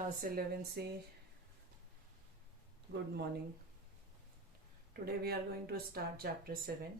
Class 11C, good morning. Today we are going to start chapter 7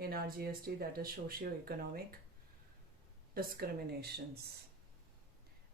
in our GST, that is Socio-Economic Discriminations.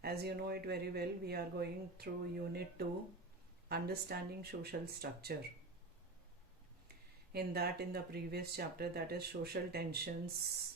As you know it very well, we are going through Unit 2, Understanding Social Structure. In the previous chapter, that is Social Tensions,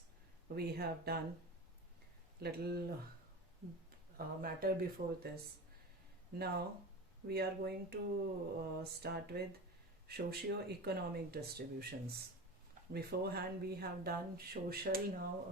we have done little matter before this. Now we are going to start with socio-economic distributions. Beforehand we have done social, now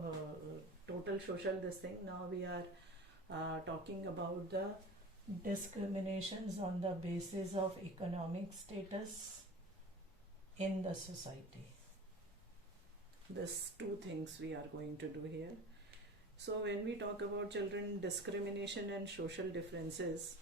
total social this thing. Now we are talking about the discriminations on the basis of economic status in the society. These two things we are going to do here. So when we talk about children, discrimination and social differences,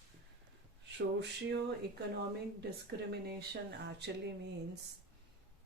socio-economic discrimination actually means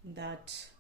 that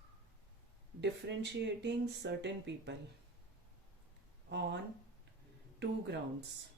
differentiating certain people on two grounds.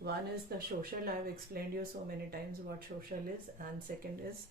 One is the social, I have explained you so many times what social is, and second is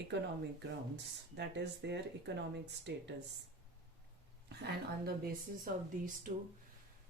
economic grounds, that is their economic status. And on the basis of these two,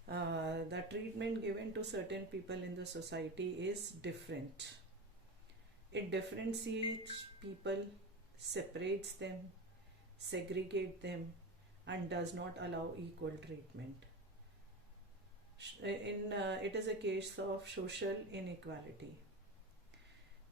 the treatment given to certain people in the society is different. It differentiates people, separates them, segregates them, and does not allow equal treatment. It is a case of social inequality.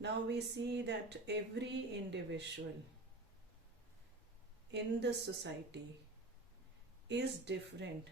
Now we see that every individual in the society is different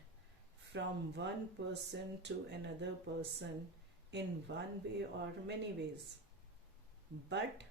from one person to another person in one way or many ways. But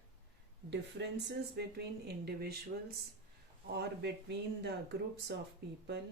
differences between individuals or between the groups of people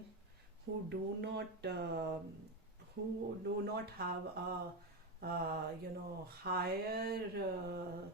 who do not have a higher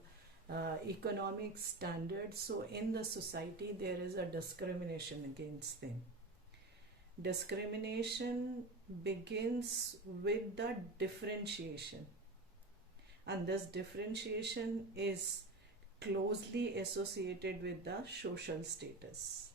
economic standards, so in the society there is a discrimination against them. Discrimination begins with the differentiation, and this differentiation is closely associated with the social status.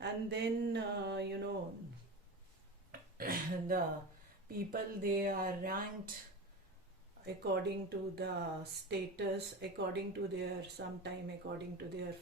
And then the people, they are ranked according to the status, according to their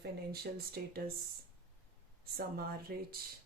financial status. Some are rich,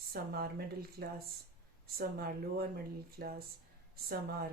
some are middle class, some are lower middle class, some are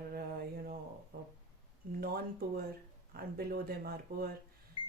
non-poor, and below them are poor.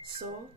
So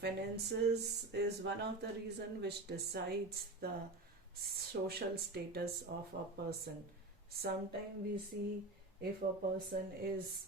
finances is one of the reasons which decides the social status of a person. Sometimes we see if a person is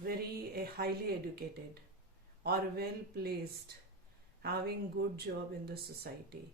very highly educated or well placed, having good job in the society.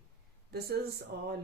This is all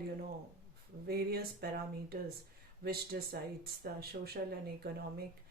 various parameters which decides the social and economic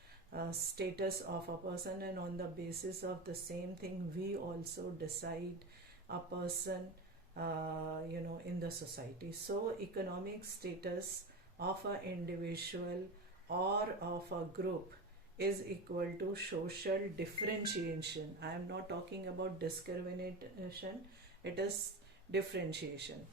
status of a person, and on the basis of the same thing we also decide a person in the society. So economic status of an individual or of a group is equal to social differentiation. I am not talking about discrimination, it is differentiation.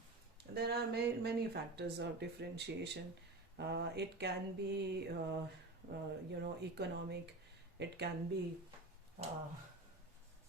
There are many factors of differentiation. It can be economic, it can be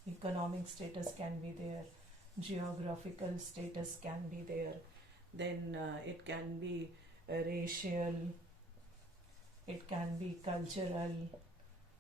economic status can be there, geographical status can be there, then it can be racial, it can be cultural,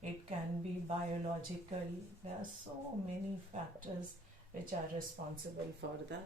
it can be biological. There are so many factors which are responsible for the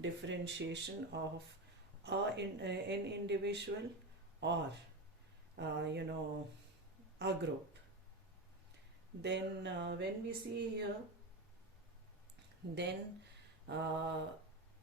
differentiation of an individual or a group. Then when we see here, then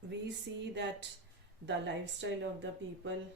we see that the lifestyle of the people,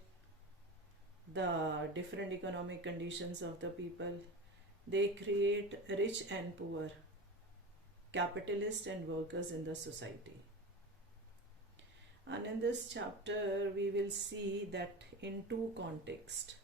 the different economic conditions of the people, they create rich and poor, capitalists and workers in the society. And in this chapter we will see that in two contexts.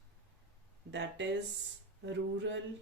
that is rural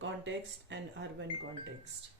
context and urban context.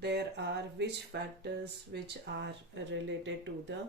There are which factors which are related to the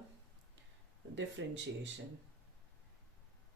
differentiation.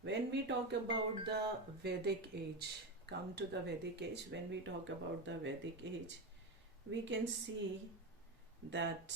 When we talk about the Vedic age, come to the Vedic age, when we talk about the Vedic age, we can see that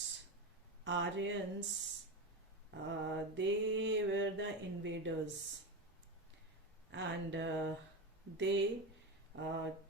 Aryans, they were the invaders, and they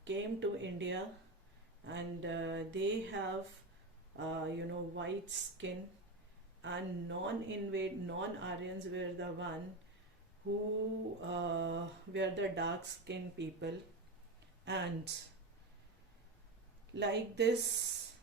came to India, and they have white skin, and non-Aryans were the one who were the dark skinned people. And like this,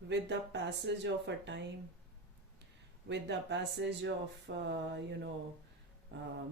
with the passage of a time, with the passage of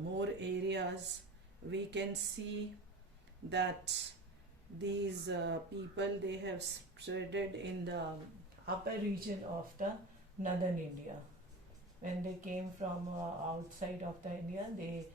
more areas, we can see that these people, they have spreaded in the upper region of the northern India. When they came from outside of the India, they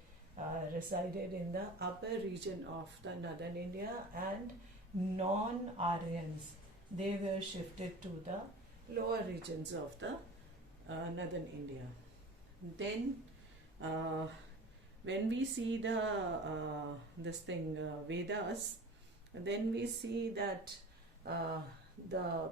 resided in the upper region of the northern India, and non-Aryans, they were shifted to the lower regions of the northern India. Then when we see the Vedas, then we see that the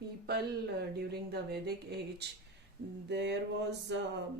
people during the Vedic age, there was a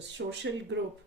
social group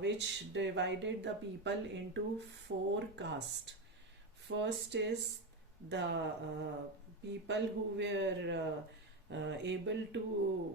which divided the people into 4 castes. First is the people who were able to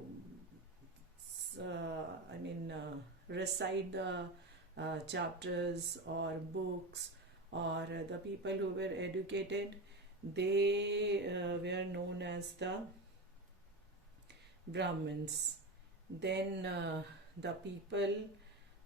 recite the chapters or books, or the people who were educated, they were known as the Brahmins. Then the people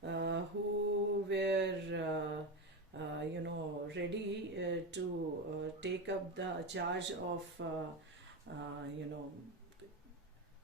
who were ready to take up the charge of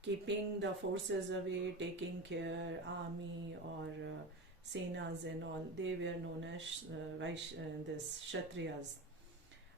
keeping the forces away, taking care, army or senas and all, they were known as this Kshatriyas.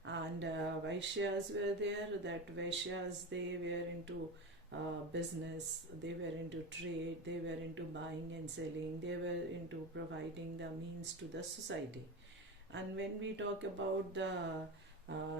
And Vaishyas were there. That Vaishyas, they were into business, they were into trade, they were into buying and selling, they were into providing the means to the society. And when we talk about the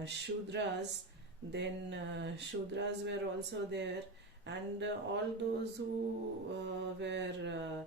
Shudras, then Shudras were also there, and all those who were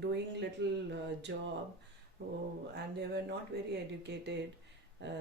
doing little job, and they were not very educated,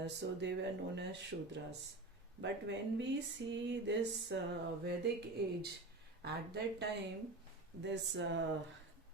so they were known as Shudras. But when we see this Vedic age, at that time, this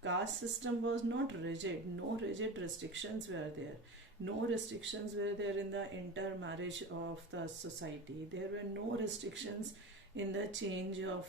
caste system was not rigid. No rigid restrictions were there. No restrictions were there in the intermarriage of the society. There were no restrictions in the change of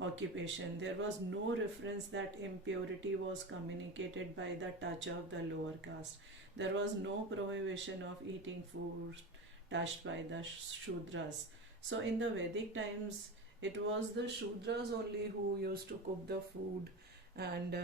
occupation. There was no reference that impurity was communicated by the touch of the lower caste. There was no prohibition of eating food touched by the Shudras. So in the Vedic times, it was the Shudras only who used to cook the food, and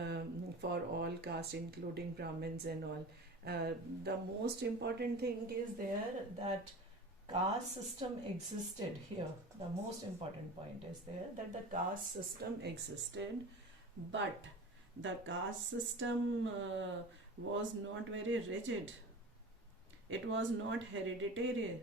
for all castes, including Brahmins and all. The most important thing is there that caste system existed here. The most important point is there that the caste system existed, but the caste system was not very rigid. It was not hereditary.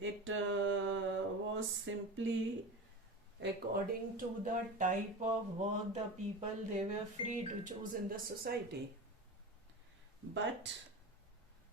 It was simply according to the type of work the people, they were free to choose in the society. But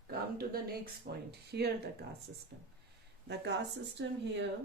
come to the next point. Here the caste system. The caste system here,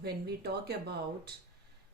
when we talk about,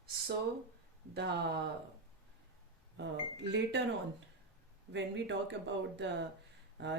so the later on, when we talk about the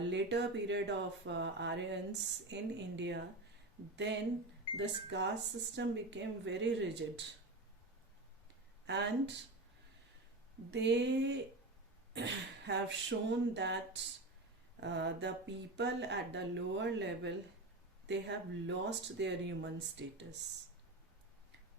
later period of Aryans in India, then this caste system became very rigid, and they have shown that the people at the lower level, they have lost their human status,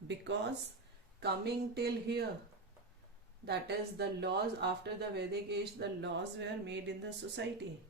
because coming till here, That is, the laws after the Vedic age, the laws were made in the society,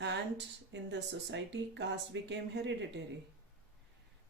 and in the society caste became hereditary.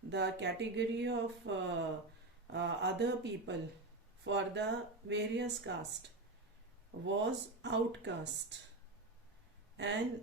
The category of other people for the various caste was outcast, and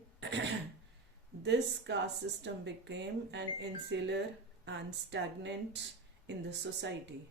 this caste system became an insular and stagnant in the society.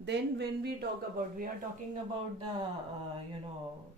Then when we talk about, we are talking about the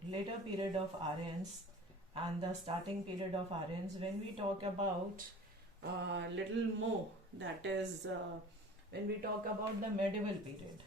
later period of Aryans and the starting period of Aryans. When we talk about little more, that is when we talk about the medieval period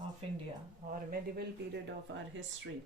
of India or medieval period of our history,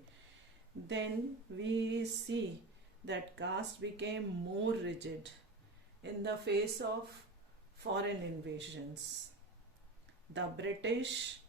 then we see that caste became more rigid in the face of foreign invasions. The British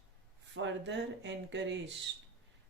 further encouraged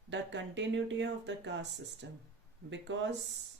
the continuity of the caste system because,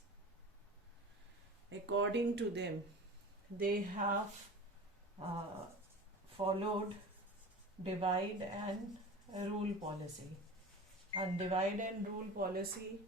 according to them, they have followed divide and rule policy. And divide and rule policy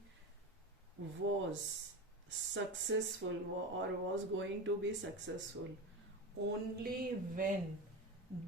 was successful or was going to be successful only when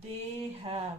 they have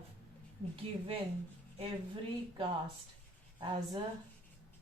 given every caste as a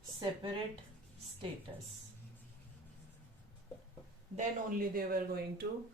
separate status. Then only they were going to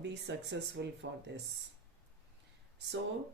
be successful for this. So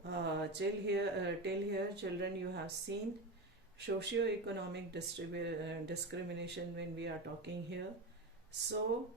till here children, you have seen socio-economic discrimination when we are talking here. So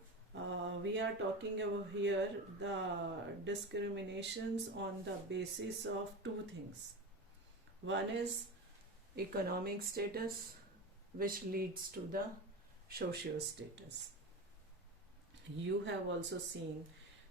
we are talking over here the discriminations on the basis of two things. One is economic status, which leads to the socio status. You have also seen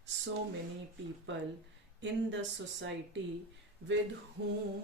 so many people in the society with whom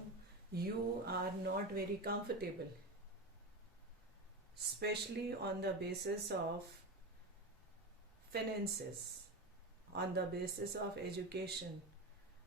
you are not very comfortable, especially on the basis of finances, on the basis of education,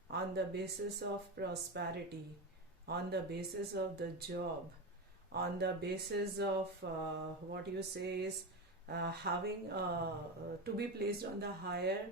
on the basis of prosperity, on the basis of the job, on the basis of what you say is having to be placed on the higher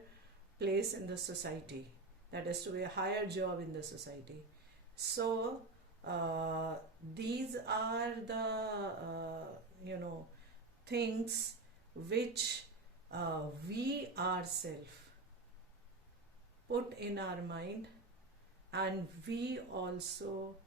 place in the society, that is to be a higher job in the society. So these are the things which we ourselves put in our mind, and we also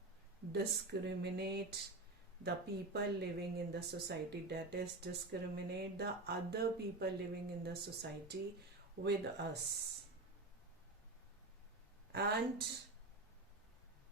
discriminate the people living in the society, that is, discriminate the other people living in the society with us. And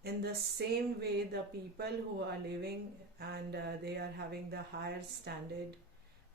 in the same way, the people who are living and they are having the higher standard,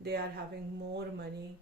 they are having more money,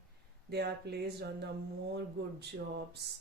they are placed on the more good jobs,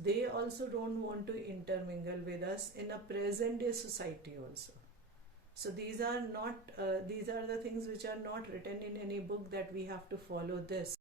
they also don't want to intermingle with us in a present day society also. So these are not these are the things which are not written in any book that we have to follow this.